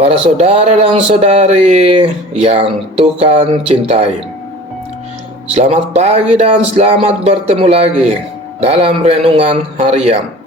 Para saudara dan saudari yang Tuhan cintai, selamat pagi dan selamat bertemu lagi dalam renungan harian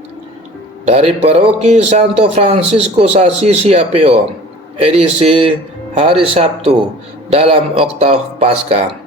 dari Paroki Santo Fransiskus Assisi APO, edisi hari Sabtu dalam Oktav Paskah.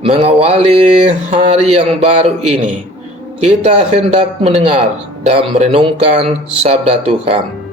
Mengawali hari yang baru ini, kita hendak mendengar dan merenungkan sabda Tuhan.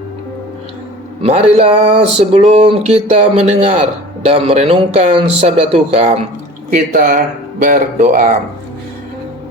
Marilah sebelum kita mendengar dan merenungkan sabda Tuhan, kita berdoa.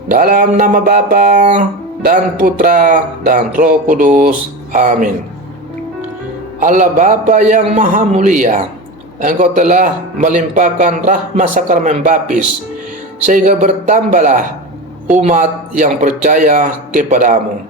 Dalam nama Bapa dan Putra dan Roh Kudus. Amin. Allah Bapa yang Maha Mulia, Engkau telah melimpahkan rahmat sakramen baptis, sehingga bertambahlah umat yang percaya kepadamu.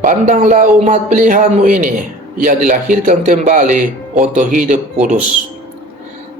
Pandanglah umat pilihanmu ini yang dilahirkan kembali untuk hidup kudus.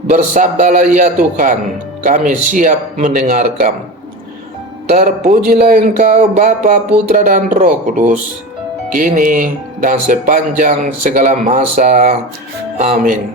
Bersabdalah ya Tuhan, kami siap mendengarkan. Terpujilah Engkau Bapa, Putra dan Roh Kudus, kini dan sepanjang segala masa. Amin.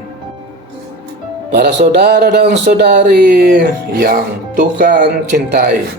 Para saudara dan saudari yang Tuhan cintai,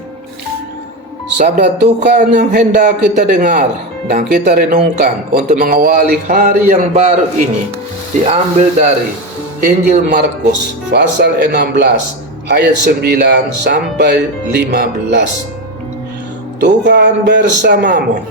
sabda Tuhan yang hendak kita dengar dan kita renungkan untuk mengawali hari yang baru ini diambil dari Injil Markus pasal 16 ayat 9 sampai 15. Tuhan bersamamu.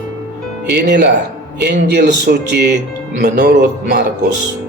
Inilah Injil suci menurut Markus.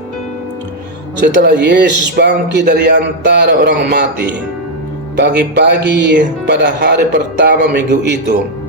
Setelah Yesus bangkit dari antara orang mati, pagi-pagi pada hari pertama minggu itu,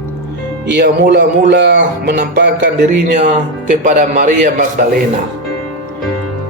ia mula-mula menampakkan dirinya kepada Maria Magdalena.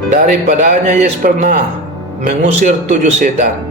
Daripadanya Yesus pernah mengusir 7 setan.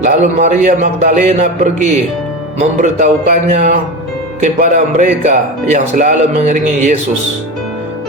Lalu Maria Magdalena pergi memberitahukannya kepada mereka yang selalu mengiringi Yesus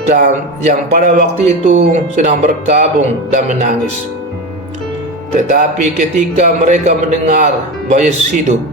dan yang pada waktu itu sedang berkabung dan menangis. Tetapi ketika mereka mendengar bahwa Yesus hidup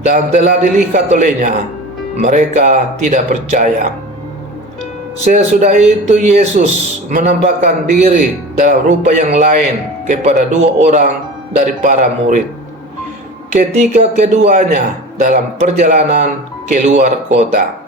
dan telah dilihat olehnya, mereka tidak percaya. Sesudah itu Yesus menampakkan diri dalam rupa yang lain kepada 2 orang dari para murid, ketika keduanya dalam perjalanan keluar kota.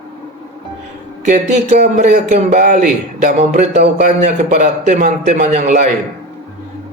Ketika mereka kembali dan memberitahukannya kepada teman-teman yang lain,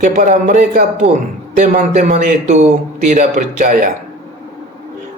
kepada mereka pun teman-teman itu tidak percaya.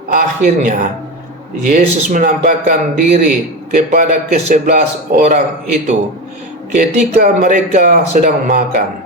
Akhirnya Yesus menampakkan diri kepada ke-11 orang itu ketika mereka sedang makan.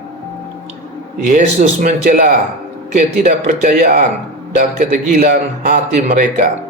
Yesus mencela ketidakpercayaan dan ketegilan hati mereka.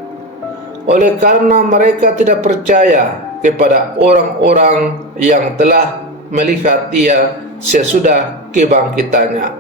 Oleh karena mereka tidak percaya kepada orang-orang yang telah melihat Dia sesudah kebangkitannya.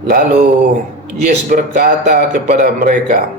Lalu Yesus berkata kepada mereka,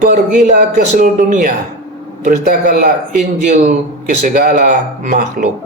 "Pergilah ke seluruh dunia, beritakanlah Injil ke segala makhluk."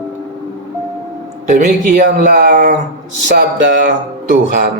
Demikianlah sabda Tuhan.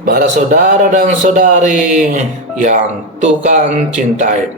Para saudara dan saudari yang Tuhan cintai,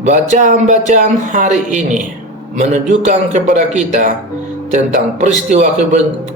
bacaan-bacaan hari ini menunjukkan kepada kita tentang peristiwa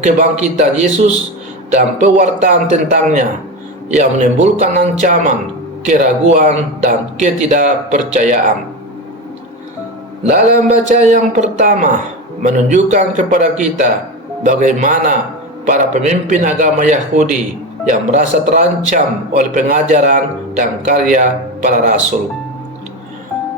kebangkitan Yesus dan pewartaan tentangnya yang menimbulkan ancaman, keraguan, dan ketidakpercayaan. Dalam bacaan yang pertama menunjukkan kepada kita bagaimana para pemimpin agama Yahudi yang merasa terancam oleh pengajaran dan karya para rasul.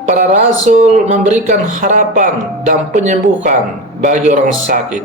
Para rasul memberikan harapan dan penyembuhan bagi orang sakit,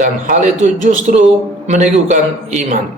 dan hal itu justru meneguhkan iman.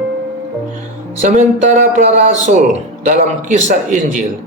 Sementara para rasul dalam kisah Injil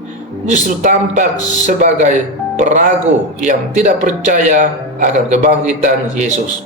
justru tampak sebagai peragu yang tidak percaya akan kebangkitan Yesus.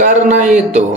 Karena itu,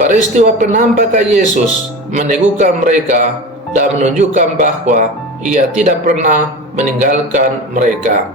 peristiwa penampakan Yesus meneguhkan mereka dan menunjukkan bahwa Ia tidak pernah meninggalkan mereka.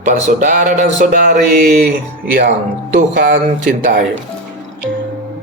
Para saudara dan saudari yang Tuhan cintai,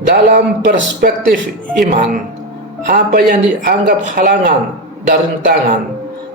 dalam perspektif iman, apa yang dianggap halangan dan rintangan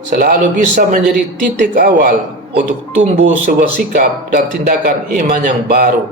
selalu bisa menjadi titik awal untuk tumbuh sebuah sikap dan tindakan iman yang baru.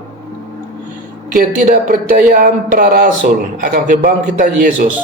Ketidakpercayaan para rasul akan kebangkitan Yesus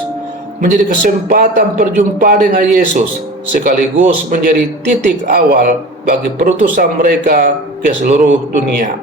menjadi kesempatan perjumpaan dengan Yesus, sekaligus menjadi titik awal bagi perutusan mereka ke seluruh dunia.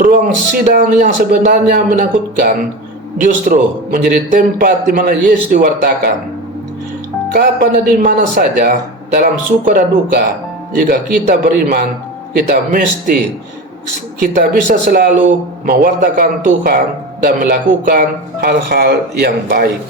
Ruang sidang yang sebenarnya menakutkan justru menjadi tempat di mana Yesus diwartakan. Kapan dan di mana saja, dalam suka dan duka, jika kita beriman, kita bisa selalu mewartakan Tuhan dan melakukan hal-hal yang baik.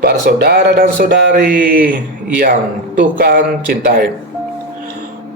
Para saudara dan saudari yang Tuhan cintai,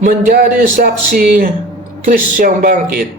menjadi saksi Kristus yang bangkit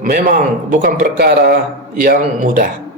memang bukan perkara yang mudah.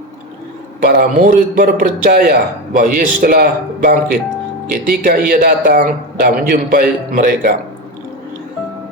Para murid baru percaya bahwa Yesus telah bangkit ketika Ia datang dan menjumpai mereka.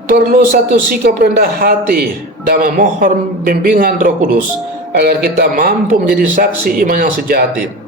Perlu satu sikap rendah hati dan memohon bimbingan Roh Kudus agar kita mampu menjadi saksi iman yang sejati.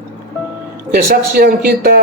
Kesaksian kita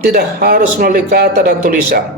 tidak harus melalui kata dan tulisan.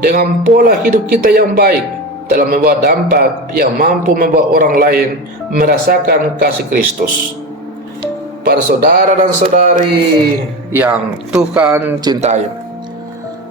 Dengan pola hidup kita yang baik telah membawa dampak yang mampu membawa orang lain merasakan kasih Kristus. Para saudara dan saudari yang Tuhan cintai,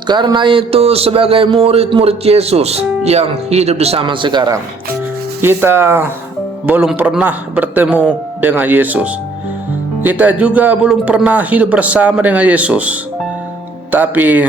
karena itu sebagai murid-murid Yesus yang hidup di zaman sekarang, kita belum pernah bertemu dengan Yesus. Kita juga belum pernah hidup bersama dengan Yesus. Tapi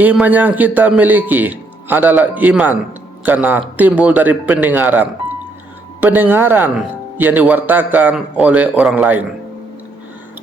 iman yang kita miliki adalah iman karena timbul dari pendengaran. Pendengaran yang diwartakan oleh orang lain.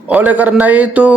Oleh karena itu,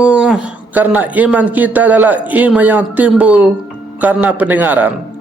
karena iman kita adalah iman yang timbul karena pendengaran,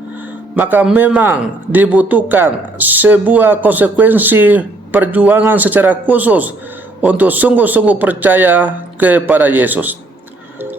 maka memang dibutuhkan sebuah konsekuensi perjuangan secara khusus untuk sungguh-sungguh percaya kepada Yesus.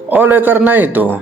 Oleh karena itu,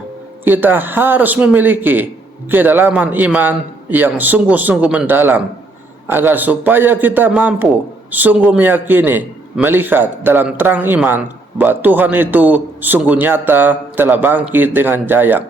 kita harus memiliki kedalaman iman yang sungguh-sungguh mendalam, agar supaya kita mampu sungguh meyakini, melihat dalam terang iman bahwa Tuhan itu sungguh nyata telah bangkit dengan jaya.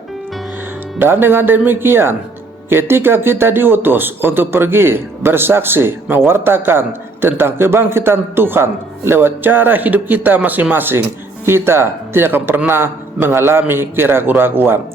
Dan dengan demikian, ketika kita diutus untuk pergi bersaksi mewartakan tentang kebangkitan Tuhan lewat cara hidup kita masing-masing, kita tidak akan pernah mengalami keraguan-raguan,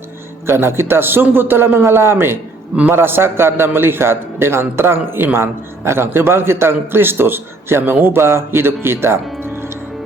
karena kita sungguh telah mengalami, merasakan dan melihat dengan terang iman akan kebangkitan Kristus yang mengubah hidup kita.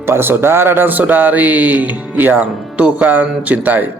Para saudara dan saudari yang Tuhan cintai,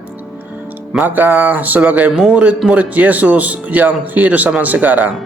maka sebagai murid-murid Yesus yang hidup zaman sekarang,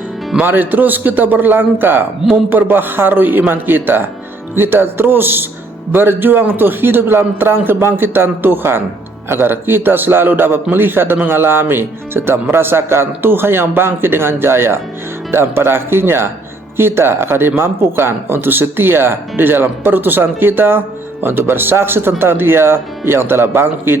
mari terus kita berlangkah memperbaharui iman kita. Kita terus berjuang untuk hidup dalam terang kebangkitan Tuhan, agar kita selalu dapat melihat dan mengalami serta merasakan Tuhan yang bangkit dengan jaya. Dan pada akhirnya kita akan dimampukan untuk setia di dalam perutusan kita untuk bersaksi tentang Dia yang telah bangkit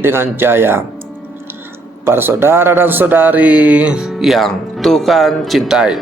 dengan jaya. Para saudara dan saudari yang Tuhan cintai,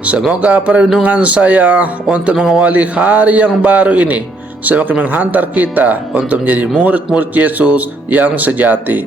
semoga perlindungan saya untuk mengawali hari yang baru ini semakin menghantar kita untuk menjadi murid-murid Yesus yang sejati.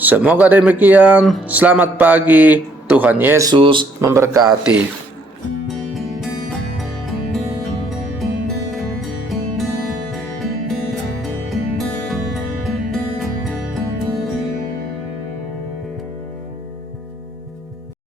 Semoga demikian. Selamat pagi. Tuhan Yesus memberkati.